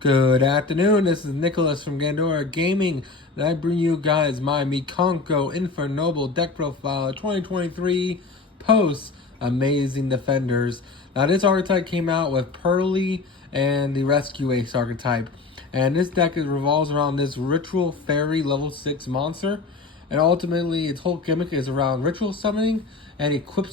Good afternoon, this is Nicholas from Gandora Gaming, and I bring you guys my Mikanko Infernoble deck profile 2023 post Amazing Defenders. Now this archetype came out with Pearly and the Rescue Ace archetype, and this deck revolves around this Ritual Fairy level 6 monster, and ultimately its whole gimmick is around ritual summoning and equip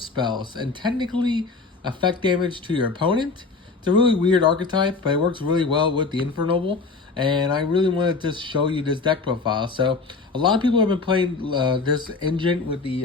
spells, and technically affect damage to your opponent. It's a really weird archetype, but it works really well with the Infernoble, and I really wanted to show you this deck profile. So, a lot of people have been playing this engine with the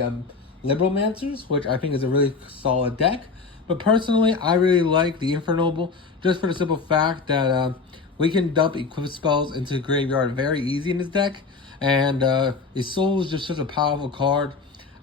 Liberalmancers, which I think is a really solid deck. But personally, I really like the Infernoble, just for the simple fact that we can dump equip spells into the graveyard very easy in this deck, and the Soul is just such a powerful card.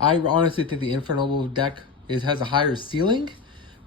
I honestly think the Infernoble deck has a higher ceiling,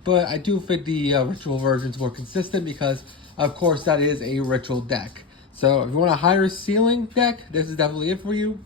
but I do think the ritual version is more consistent because, of course, that is a ritual deck. So if you want a higher ceiling deck, this is definitely it for you.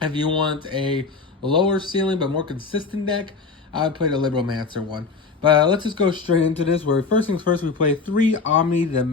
If you want a lower ceiling but more consistent deck, I would play the Liberalmancer one. But let's just go straight into this, where first things first, we play 3 Ami the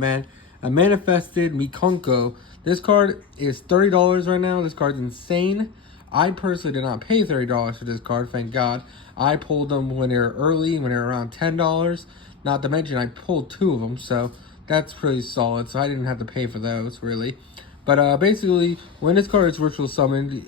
Manifested Mikanko. This card is $30 right now. This card's insane. I personally did not pay $30 for this card, thank God. I pulled them when they were early, when they were around $10. Not to mention, I pulled 2 of them, so that's pretty solid. So I didn't have to pay for those, really. But basically, when this card is ritual summoned,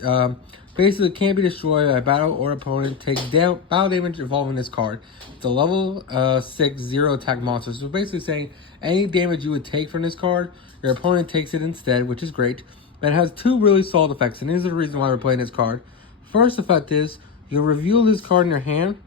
basically it can't be destroyed by a battle or opponent. Takes battle damage involving this card. It's a level 6 0 attack monster. So basically saying any damage you would take from this card, your opponent takes it instead, which is great. But it has 2 really solid effects, and here's the reason why we're playing this card. First effect is, you reveal this card in your hand,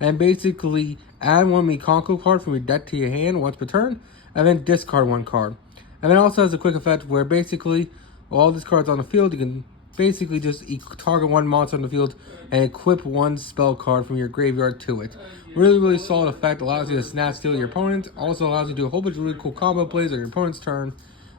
and basically add 1 Mikanko card from your deck to your hand once per turn, and then discard 1 card. And then it also has a quick effect where basically, all these cards on the field, you can basically just target 1 monster on the field and equip 1 spell card from your graveyard to it. Really solid effect, allows you to snap steal your opponent, also allows you to do a whole bunch of really cool combo plays on your opponent's turn.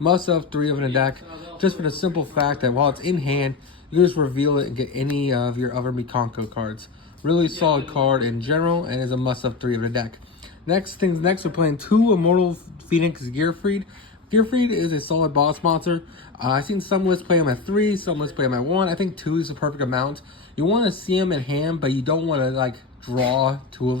Must have 3 of it in the deck, just for the simple fact that while it's in hand, you can just reveal it and get any of your other Mikanko cards. Really solid card in general, and is a must-have 3 of the deck. Next, we're playing 2 Immortal Phoenix Gearfried. Gearfried is a solid boss monster. I've seen some lists play him at 3, some lists play him at 1. I think 2 is the perfect amount. You want to see him in hand, but you don't want to draw 2 of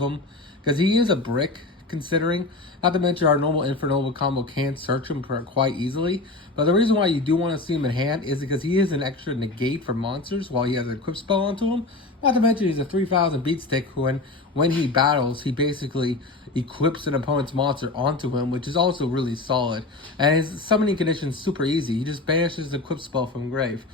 them, because he is a brick, considering. Not to mention our normal Infernoble combo can't search him quite easily. But the reason why you do want to see him in hand is because he is an extra negate for monsters while he has an equip spell onto him. Not to mention he's a 3000 beat stick who, when he battles, he basically equips an opponent's monster onto him, which is also really solid. And his summoning condition is super easy. He just banishes the equip spell from grave.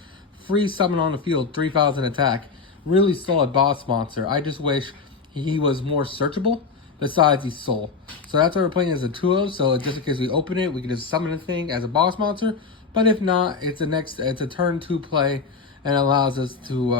Free summon on the field, 3000 attack. Really solid boss monster. I just wish he was more searchable. Besides the soul. So that's why we're playing as a 2-0. So just in case we open it, we can just summon the thing as a boss monster. But if not, it's a turn 2 play, and allows us to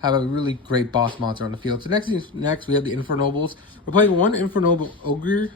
have a really great boss monster on the field. So next we have the Infernobles. We're playing 1 Infernoble Ogre.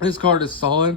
This card is solid.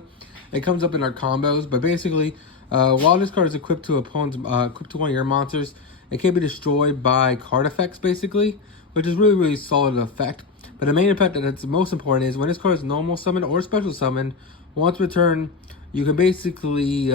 It comes up in our combos, but basically, while this card is equipped to equipped to 1 of your monsters, it can be destroyed by card effects, basically, which is really solid effect. But the main effect that's most important is when this card is normal summoned or special summoned, once per turn, you can basically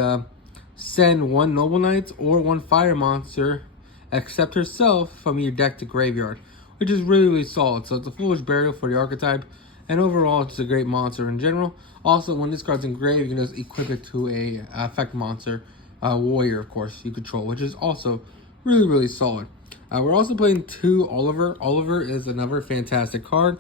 send 1 Noble Knight or 1 Fire Monster, except herself, from your deck to graveyard, which is really solid. So it's a foolish burial for the archetype, and overall it's a great monster in general. Also, when this card's engraved, you can just equip it to a effect monster, warrior, of course, you control, which is also really solid. We're also playing 2 Oliver. Oliver is another fantastic card.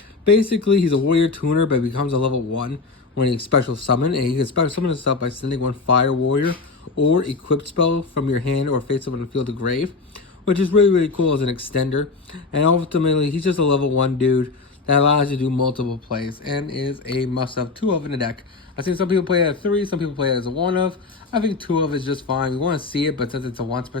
Basically, he's a warrior tuner, but becomes a level 1 when he special summon. And he can special summon himself by sending 1 fire warrior or equipped spell from your hand or face up on the field to grave, which is really cool as an extender. And ultimately, he's just a level 1 dude that allows you to do multiple plays and is a must-have 2 of in the deck. I've seen some people play it at 3, some people play it as a 1 of. I think 2 of is just fine. We want to see it, but since it's a once per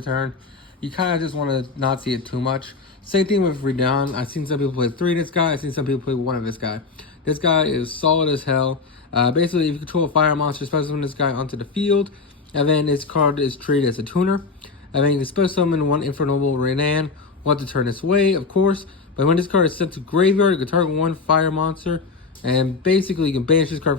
turn, you kind of just want to not see it too much. Same thing with Redon. I've seen some people play 3 of this guy. I've seen some people play 1 of this guy. This guy is solid as hell. Basically, if you control a fire monster, special summon this guy onto the field, and then this card is treated as a tuner. And then you can special summon 1 Infernoble Renan, want to turn this way, of course. But when this card is sent to graveyard, you can target 1 fire monster, and basically you can banish this card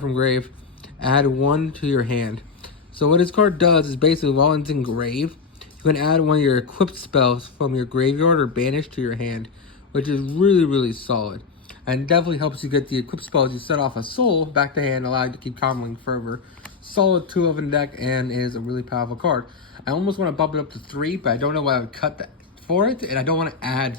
from grave add 1 to your hand. So what this card does is basically, while it's in grave, you can add 1 of your equipped spells from your graveyard or banish to your hand, which is really, really solid. And definitely helps you get the equipped spells you set off a soul back to hand, allow you to keep comboing further. Solid 2 of a deck and is a really powerful card. I almost want to bump it up to 3, but I don't know what I would cut that for it, and I don't want to add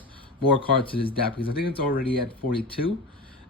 more cards to this deck because I think it's already at 42,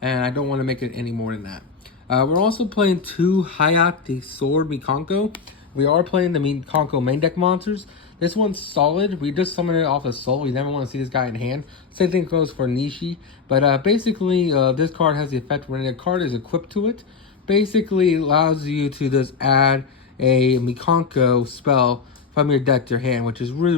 and I don't want to make it any more than that. We're also playing 2 Hayat the Sword Mikanko. We are playing the Mikanko main deck monsters. This one's solid. We just summoned it off a soul. You never want to see this guy in hand. Same thing goes for Nishi. But basically, this card has the effect when a card is equipped to it. Basically, allows you to just add a Mikanko spell from your deck to your hand, which is really,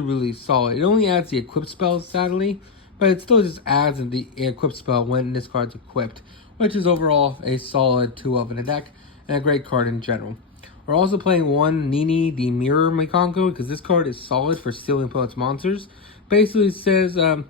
really solid. It only adds the equipped spells, sadly, but it still just adds the equipped spell when this card's equipped, which is overall a solid 2 of in the deck and a great card in general. We're also playing 1 Nini the Mirror Mikanko because this card is solid for stealing opponent's monsters. Basically, it says, as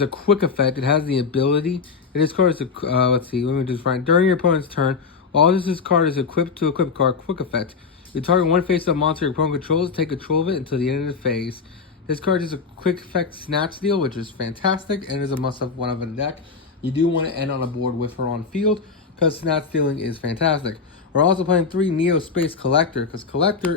a quick effect, it has the ability. This card is, let's see, let me just write. During your opponent's turn, while this card is equipped to equip card, quick effect. You target 1 face-up monster your opponent controls, take control of it until the end of the phase. This card is a quick effect snatch steal, which is fantastic and is a must-have 1 of in the deck. You do want to end on a board with her on field because snatch stealing is fantastic. We're also playing 3 Neo Space Collector because Collector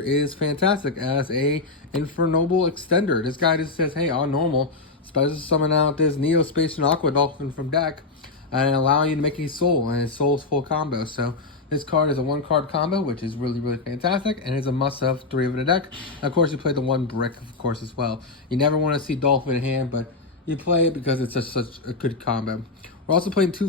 is fantastic as a Infernoble extender. This guy just says, hey, on normal, special summon out this Neo Space and Aqua Dolphin from deck and allow you to make a soul, and his soul's full combo. So this card is a 1-card combo, which is really, really fantastic, and is a must-have 3 of the deck. And of course, you play the 1 brick, of course, as well. You never want to see Dolphin in hand, but you play it because it's just such a good combo. We're also playing 2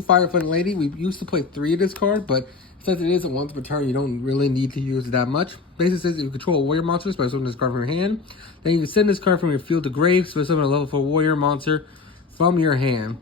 Fireflame Lady. We used to play 3 of this card, but since it isn't once per turn, you don't really need to use it that much. Basically says if you control a warrior monster, special summon this card from your hand, then you can send this card from your field to grave, special summon a level 4 warrior monster from your hand.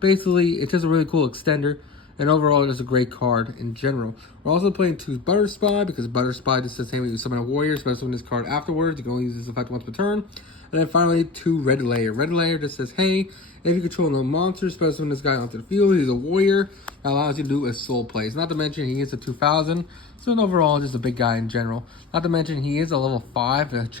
Basically, it's just a really cool extender, and overall, it is a great card in general. We're also playing 2 Butter Spy, because Butter Spy just says, hey, when you summon a warrior, special summon this card afterwards. You can only use this effect once per turn. And then finally, 2 Red Layer. Red Layer just says, hey, if you control no monster, special summon this guy onto the field. He's a warrior. That allows you to do a soul plays. Not to mention, he is a 2000. So overall, just a big guy in general. Not to mention, he is a level 5, which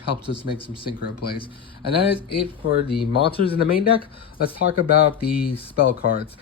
helps us make some synchro plays. And that is it for the monsters in the main deck. Let's talk about the spell cards.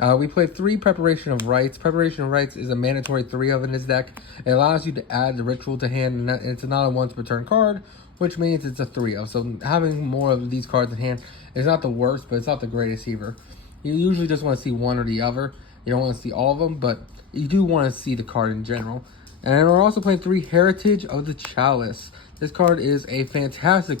We played 3 Preparation of Rites. Preparation of Rites is a mandatory 3 of in this deck. It allows you to add the ritual to hand, and it's not a once per turn card, which means it's a 3 of. So having more of these cards in hand is not the worst, but it's not the greatest either. You usually just want to see one or the other. You don't want to see all of them, but you do want to see the card in general. And we're also playing 3 Heritage of the Chalice. This card is a fantastic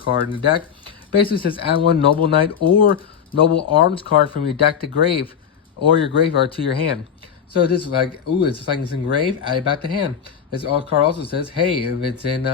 card in the deck. Basically says add 1 Noble Knight or Noble Arms card from your deck to grave, or your graveyard to your hand. So this is like, ooh, it's just like it's in grave, add it back to hand. This card also says, hey, if it's in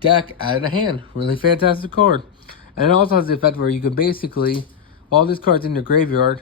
deck, add it to hand. Really fantastic card. And it also has the effect where you can basically, while this card's in your graveyard,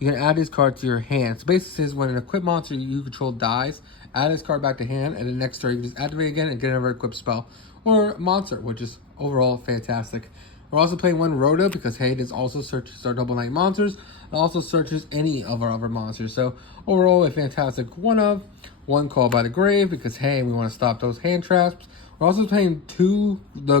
you can add this card to your hand. So basically says when an equipped monster you control dies, add this card back to hand, and the next turn you can just activate again and get another equipped spell. Or monster, which is overall fantastic. We're also playing 1 Rhoda because, hey, this also searches our Double Knight monsters. It also searches any of our other monsters. So overall, a fantastic 1 of. 1 Call by the Grave because, hey, we want to stop those hand traps. We're also playing 2 The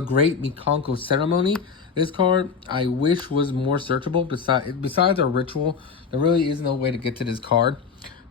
Great Mikanko Ceremony. This card, I wish was more searchable. Besides our ritual, there really is no way to get to this card.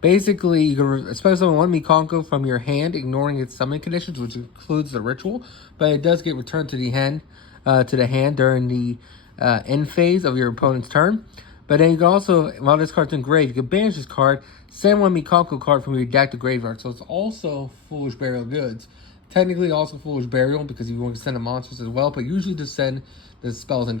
Basically, you can special summon 1 Mikanko from your hand, ignoring its summoning conditions, which includes the ritual. But it does get returned to the hand, during the end phase of your opponent's turn. But then you can also, while this card's in grave, you can banish this card, send 1 Mikanko card from your deck to graveyard. So it's also Foolish Burial Goods. Technically also Foolish Burial because you want to send the monsters as well, but usually just send the spells and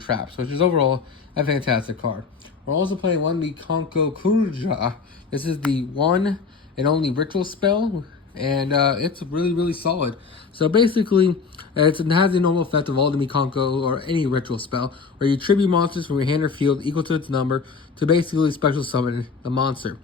traps, which is overall a fantastic card. We're also playing 1 Mikanko Kuruja. This is the 1 and only ritual spell, and it's really, really solid. So basically, it has the normal effect of all the Mikanko or any ritual spell, where you tribute monsters from your hand or field equal to its number to basically special summon the monster.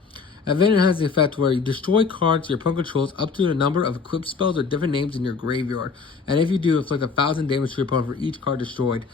And then it has the effect where you destroy cards your opponent controls up to a number of equipped spells or different names in your graveyard. And if you do, inflict 1,000 damage to your opponent for each card destroyed.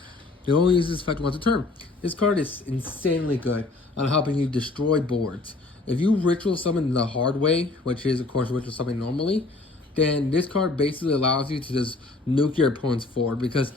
You only use this effect once a turn. This card is insanely good on helping you destroy boards. if you ritual summon the hard way, which is of course ritual summoning normally, then this card basically allows you to just nuke your opponent's forward, because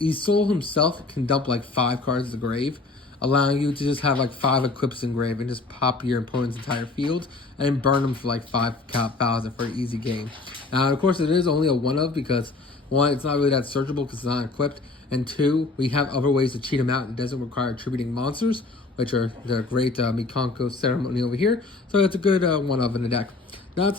Isolde himself can dump like 5 cards to the grave, allowing you to just have like 5 equips in grave and just pop your opponent's entire field and burn them for like 5,000 for an easy game. Now, of course, it is only a 1-of because 1, it's not really that searchable because it's not equipped, and 2, we have other ways to cheat them out. It doesn't require attributing monsters, which are the great Mikanko ceremony over here. So it's a good 1-of in the deck. Now it's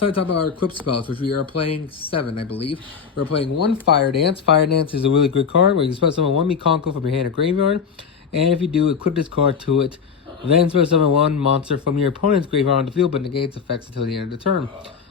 time to talk about our equip spells, which we are playing 7, I believe. We're playing 1 Fire Dance. Fire Dance is a really good card where you can spell summon 1 Mikanko from your hand or graveyard. And if you do, equip this card to it. Then spell summon 1 monster from your opponent's graveyard on the field, but negates effects until the end of the turn.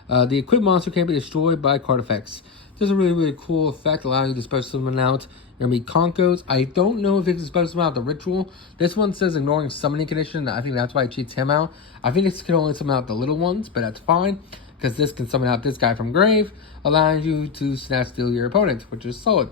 The equipped monster can be destroyed by card effects. This is a really, really cool effect, allowing you to special summon out your Mikankos. I don't know if it's a special summon out the ritual. This one says ignoring summoning condition. I think that's why it cheats him out. I think this can only summon out the little ones, but that's fine, because this can summon out this guy from grave, allowing you to snatch steal your opponent, which is solid.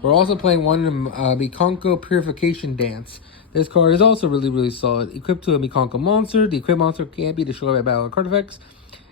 We're also playing 1 Mikanko Purification Dance. This card is also really, really solid. Equipped to a Mikanko monster, the equipped monster can't be destroyed by battle card effects.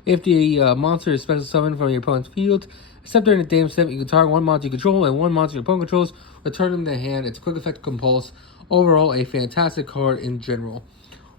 If the monster is special summoned from your opponent's field, except during the damage step, you can target 1 monster you control and 1 monster your opponent controls, return them to the hand. It's a quick effect compulse. Overall, a fantastic card in general.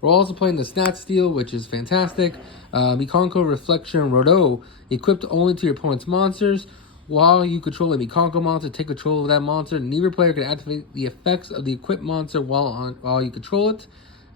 We're also playing the Snatch Steal, which is fantastic. Mikanko Reflection Rodo, equipped only to your opponent's monsters. While you control a Mikanko monster, take control of that monster. Neither player can activate the effects of the equipped monster while you control it.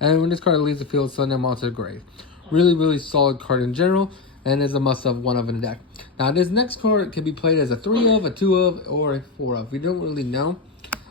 And when this card leaves the field, send that monster to the grave. Really, really solid card in general, and is a must-have 1-of in the deck. Now, this next card can be played as a 3-of, a 2-of, or a 4-of. We don't really know.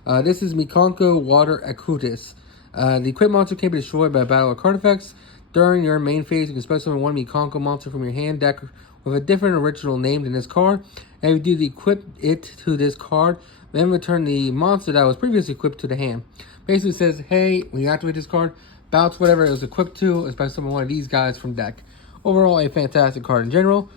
This is Mikanko Water Acutis. The equipped monster can be destroyed by battle or card effects. During your main phase, you can special summon 1 Mikanko monster from your hand deck with a different original name than this card. And if you do equip it to this card, then return the monster that was previously equipped to the hand. Basically says, hey, when you activate this card, bounce whatever it was equipped to, especially summon 1 of these guys from deck. Overall, a fantastic card in general,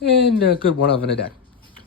and a good 1-of in the deck.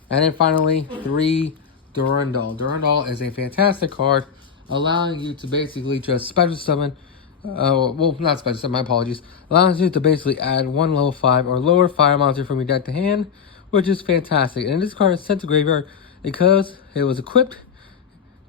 And then finally, 3 Durandal. Durandal is a fantastic card, allowing you to basically just special summon, well, not special summon, my apologies, allows you to basically add 1 level 5 or lower fire monster from your deck to hand, which is fantastic. And this card is sent to graveyard because it was equipped.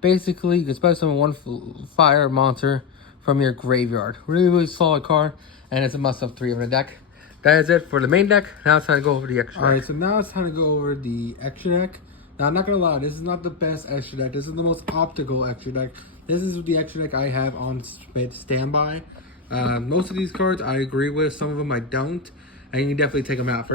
Basically, you can special summon 1 fire monster from your graveyard. Really, really solid card, and it's a must-have 3 in the deck. That is it for the main deck. Now it's time to go over the extra deck. Alright, so now it's time to go over the extra deck. Now, I'm not going to lie, this is not the best extra deck. This is the most optical extra deck. This is the extra deck I have on standby. Most of these cards I agree with. Some of them I don't. And you can definitely take them out. For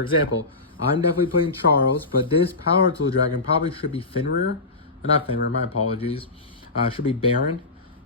example, I'm definitely playing Charles, but this Power Tool Dragon probably should be Fenrir. Not Fenrir, my apologies. Should be Baron.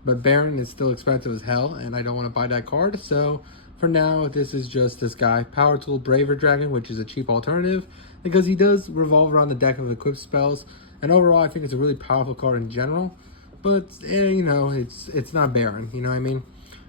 But Baron is still expensive as hell, and I don't want to buy that card. So, for now, this is just this guy. Power Tool Braver Dragon, which is a cheap alternative, because he does revolve around the deck of equipped spells. And overall, I think it's a really powerful card in general. But, you know, it's not Baron, you know what I mean?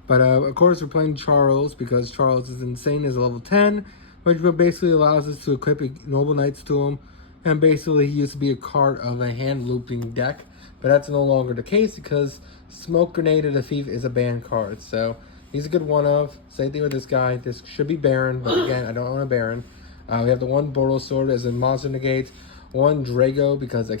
But, of course, we're playing Charles, because Charles is insane as a level 10, which basically allows us to equip Noble Knights to him. And basically, he used to be a card of a hand-looping deck. But that's no longer the case, because Smoke Grenade of the Thief is a banned card. So, he's a good 1-of. Same thing with this guy. This should be Baron, but again, I don't own a Baron. We have the 1 Boros Sword as a monster negate. 1 Drago, because, like,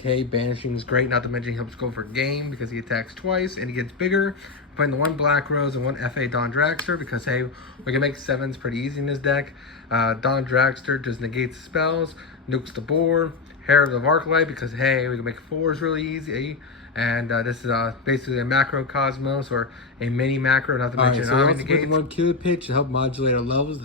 hey, banishing is great. Not to mention he helps go for game, because he attacks twice, and he gets bigger. Playing the 1 Black Rose and 1 FA Dawn Dragster, because, hey, we can make 7s pretty easy in this deck. Dawn Dragster just negates spells, nukes the board. Herald of Arclight, because, hey, we can make 4s really easy. And this is basically a macro Cosmos, or a mini macro, not to mention so we also put 1 Cupid Pitch to help modulate our levels, to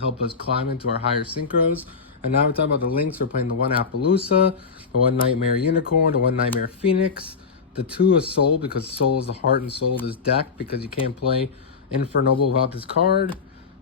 help us climb into our higher synchros. And now we're talking about the links. We're playing the 1 Appaloosa, the 1 Nightmare Unicorn, the 1 Nightmare Phoenix, the 2 of Soul, because Soul is the heart and soul of this deck, because you can't play Infernoble without this card,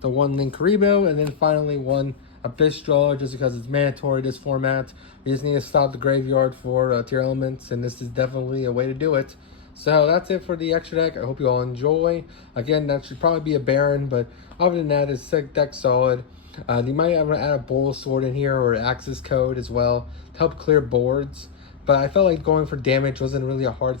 the 1 Link Karibo, and then finally 1 Abyss Drawer, just because it's mandatory this format. We just need to stop the graveyard for tier elements, and this is definitely a way to do it. So that's it for the extra deck. I hope you all enjoy. Again, that should probably be a Baron, but other than that, it's deck solid. You might have to add a Bowl Sword in here, or Axis Code as well, to help clear boards. but I felt like going for damage wasn't really a hard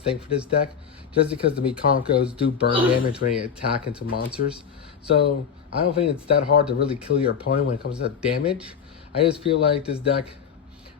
thing for this deck, just because the Mikankos do burn damage when they attack into monsters. So I don't think it's that hard to really kill your opponent when it comes to damage. I just feel like this deck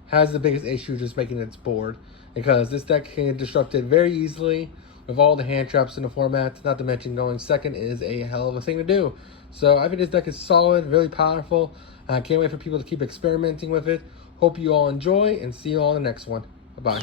has the biggest issue just making its board, because this deck can get disrupted very easily with all the hand traps in the format, not to mention going second is a hell of a thing to do. So I think this deck is solid, really powerful. I can't wait for people to keep experimenting with it. Hope you all enjoy, and see you all in the next one. Bye-bye.